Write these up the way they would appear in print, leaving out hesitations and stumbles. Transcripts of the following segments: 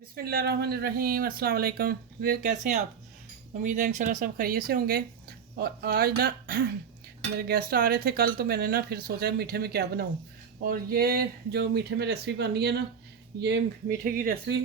बिस्मिल्लाहिर्रहमानिर्रहीम। अस्सलाम वालेकुम। वे कैसे हैं आप? उम्मीद है इंशाल्लाह सब खैरियत से होंगे। और आज ना मेरे गेस्ट आ रहे थे कल, तो मैंने ना फिर सोचा मीठे में क्या बनाऊं। और ये जो मीठे में रेसिपी बनी है ना, ये मीठे की रेसिपी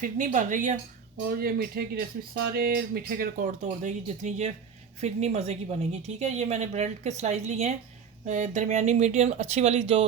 फिरनी बन रही है। और ये मीठे की रेसिपी सारे मीठे के रिकॉर्ड तोड़ देगी, जितनी ये फिरनी मज़े की बनेगी। ठीक है, ये मैंने ब्रेड के स्लाइस लिए हैं, दरमियानी मीडियम अच्छी वाली। जो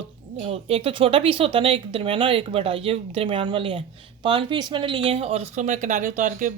एक तो छोटा पीस होता है ना, एक दरमियाना और एक बड़ा, ये दरमियान वाले हैं। 5 पीस मैंने लिए हैं और उसको मैं किनारे उतार के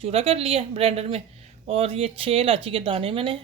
चूरा कर लिया ब्लेंडर में। और ये 6 इलायची के दाने मैंने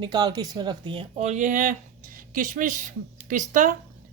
निकाल के इसमें रख दिए हैं। और ये है किशमिश, पिस्ता,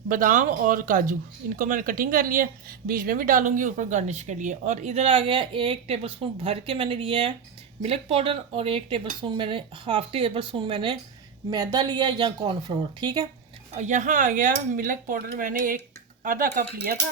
बादाम और काजू, इनको मैंने कटिंग कर लिया। बीच में भी डालूंगी ऊपर गार्निश के लिए। और इधर आ गया 1 टेबल स्पून भर के मैंने लिया है मिल्क पाउडर, और 1 टेबल स्पून मैंने ½ टेबल स्पून मैंने मैदा लिया या कॉर्नफ्लोर। ठीक है, और यहाँ आ गया मिल्क पाउडर, मैंने एक आधा कप लिया था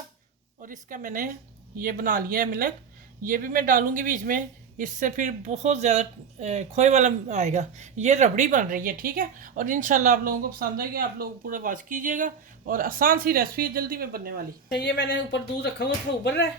और इसका मैंने ये बना लिया है मिल्क। ये भी मैं डालूंगी बीच में, इससे फिर बहुत ज़्यादा खोए वाला आएगा। ये रबड़ी बन रही है। ठीक है, और इंशाल्लाह आप लोगों को पसंद आएगी। आप लोग पूरा वॉच कीजिएगा। और आसान सी रेसिपी है, जल्दी में बनने वाली। तो ये मैंने ऊपर दूध रखा हुआ था, उबल रहा है।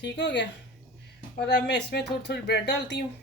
ठीक हो गया। और अब मैं इसमें थोड़ी थोड़ी ब्रेड डालती हूँ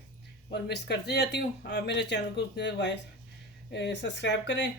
और मिक्स करती जाती हूँ। आप मेरे चैनल को सब्सक्राइब करें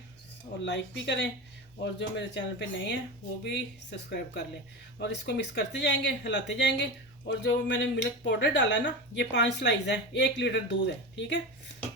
और लाइक भी करें, और जो मेरे चैनल पे नए हैं वो भी सब्सक्राइब कर लें। और इसको मिक्स करते जाएंगे, हिलाते जाएंगे। और जो मैंने मिल्क पाउडर डाला है ना, ये 5 स्लाइस है, 1 लीटर दूध है। ठीक है,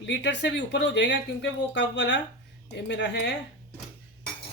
लीटर से भी ऊपर हो जाएगा, क्योंकि वो कप वाला मेरा है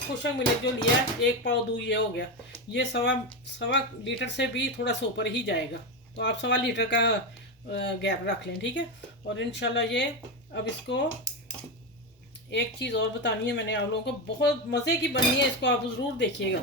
खुशक मिल्क जो लिया है, 1 पाव दूध ये हो गया। ये सवा सवा लीटर से भी थोड़ा सा ऊपर ही जाएगा, तो आप सवा लीटर का गैप रख लें। ठीक है, और इंशाल्लाह ये अब इसको एक चीज़ और बतानी है मैंने आप लोगों को, बहुत मज़े की बननी है, इसको आप ज़रूर देखिएगा।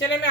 चले मैं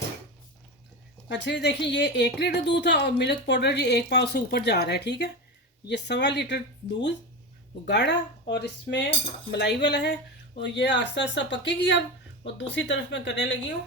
अच्छा ये देखिए, ये 1 लीटर दूध था और मिल्क पाउडर ये 1 पाव से ऊपर जा रहा है। ठीक है, ये सवा लीटर दूध गाढ़ा और इसमें मलाई वाला है। और ये आस्ता आस्ता पकेगी अब। और दूसरी तरफ मैं करने लगी हूँ।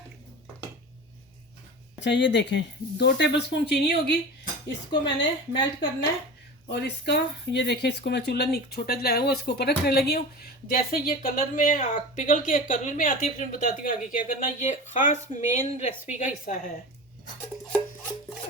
अच्छा ये देखें, 2 टेबल स्पून चीनी होगी, इसको मैंने मेल्ट करना है। और इसका ये देखें, इसको मैं चूल्हा छोटा जलाया हुआ, इसको ऊपर रखने लगी हूँ। जैसे ये कलर में पिघल के कलर में आती है, फिर बताती हूँ आगे क्या करना। ये खास मेन रेसिपी का हिस्सा है।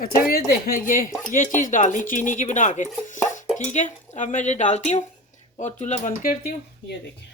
अच्छा ये देखें, ये चीज़ डालनी चीनी की बना के। ठीक है, अब मैं ये डालती हूँ और चूल्हा बंद करती हूँ। ये देखें,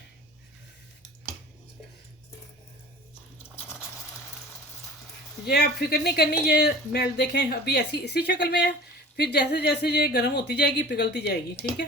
ये आप फिक्र नहीं करनी, ये मैं देखें अभी ऐसी इसी शक्ल में है। फिर जैसे जैसे ये गर्म होती जाएगी, पिघलती जाएगी। ठीक है,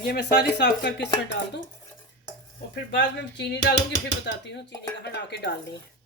ये मैं सारी साफ करके इसमें डाल दूँ और फिर बाद में चीनी डालूंगी, फिर बताती हूँ चीनी कहाँ डाल के डालनी है।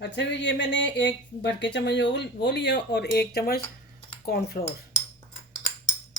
अच्छा ये मैंने 1 बड़े चम्मच वो लिया और 1 चम्मच कॉर्नफ्लोर,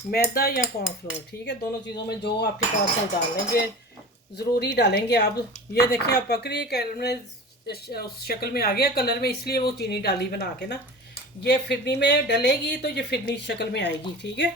मैदा या कॉर्नफ्लोर। ठीक है, दोनों चीज़ों में जो आपके पास है डाल लेंगे, ज़रूरी डालेंगे आप। ये देखिए आप पक रही है, कैरमल उस शक्ल में आ गया कलर में, इसलिए वो चीनी डाली बना के ना। ये फिरनी में डलेगी तो ये फिरनी शक्ल में आएगी। ठीक है,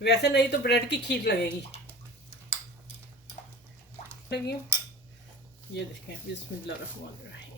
वैसे नहीं तो ब्रेड की खीर लगेगी। ये देखें, बिस्मिल्लाहिर्रहमानिर्रहीम।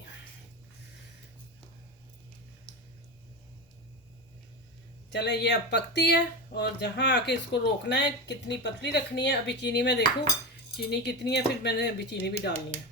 चले ये अब पकती है, और जहाँ आके इसको रोकना है, कितनी पतली रखनी है। अभी चीनी में देखूँ चीनी कितनी है, फिर मैंने अभी चीनी भी डालनी है।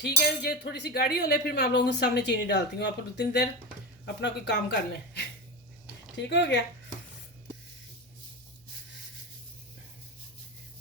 ठीक है, ये थोड़ी सी गाढ़ी हो ले, फिर मैं आप लोगों के सामने चीनी डालती हूँ। आप 2-3 देर अपना कोई काम कर लें। ठीक हो गया।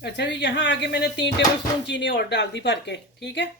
अच्छा भी यहाँ आगे मैंने 3 टेबल स्पून चीनी और डाल दी भर के। ठीक है,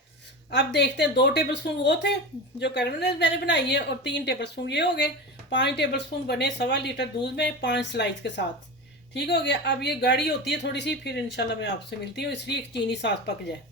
अब देखते हैं, 2 टेबल स्पून वो थे जो कैरमल मैंने बनाई है, और 3 टेबल स्पून ये हो गए। 5 टेबल स्पून बने सवा लीटर दूध में 5 स्लाइस के साथ। ठीक हो गया। अब ये गाढ़ी होती है थोड़ी सी, फिर इंशाल्लाह मैं आपसे मिलती हूँ, इसलिए चीनी साथ पक जाए।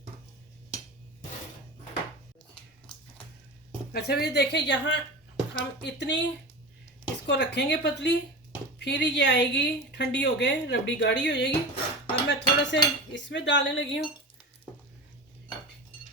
अच्छा ये देखें, यहाँ हम इतनी इसको रखेंगे पतली, फिर ये आएगी ठंडी हो गए, रबड़ी गाढ़ी हो जाएगी। अब मैं थोड़ा से इसमें डालने लगी हूँ,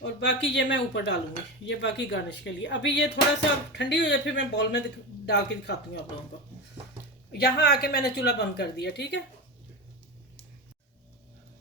और बाकी ये मैं ऊपर डालूंगी, ये बाकी गार्निश के लिए। अभी ये थोड़ा सा ठंडी हो जाए, फिर मैं बॉल में डाल के दिखाती हूँ आप लोगों को। यहाँ आके मैंने चूल्हा बंद कर दिया। ठीक है,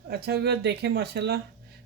अच्छा वो देखें, माशाल्लाह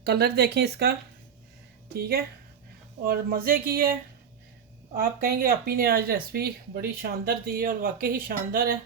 कलर देखें इसका। ठीक है, और मज़े की है। आप कहेंगे आपी ने आज रेसिपी बड़ी शानदार दी है, और वाकई ही शानदार है।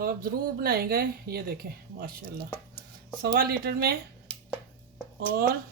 आप ज़रूर बनाएंगे। ये देखें माशाल्लाह, सवा लीटर में और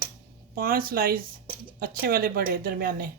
5 स्लाइस अच्छे वाले बड़े दरमियाने,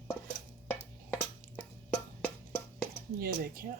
ये देखिए।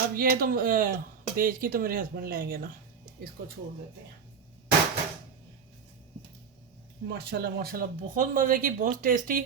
अब ये तो बेच की तो मेरे हस्बैंड लेंगे ना, इसको छोड़ देते हैं। माशाल्लाह माशाल्लाह, बहुत मज़े की, बहुत टेस्टी,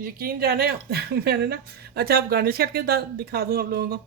यकीन जाने। मैंने ना, अच्छा आप गार्निश करके दिखा दूँ आप लोगों को,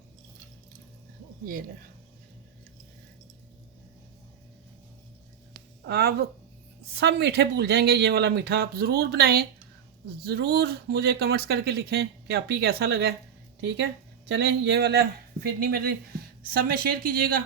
ये ले। आप सब मीठे भूल जाएंगे, ये वाला मीठा आप ज़रूर बनाएं, ज़रूर मुझे कमेंट्स करके लिखें कि आप ही कैसा लगा है। ठीक है, चलें, ये वाला फिरनी मेरी सब में शेयर कीजिएगा,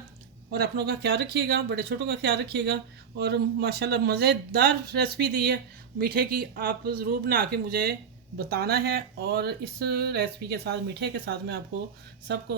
और अपनों का ख्याल रखिएगा, बड़े छोटों का ख्याल रखिएगा। और माशाल्लाह मज़ेदार रेसिपी दी है मीठे की, आप ज़रूर बना के मुझे बताना है। और इस रेसिपी के साथ, मीठे के साथ, मैं आपको सबको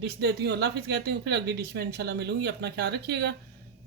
डिश देती हूँ, अल्लाह हाफिज़ कहती हूँ। फिर अगली डिश में इंशाल्लाह मिलूँगी। अपना ख्याल रखिएगा,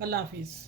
अल्लाह हाफिज़।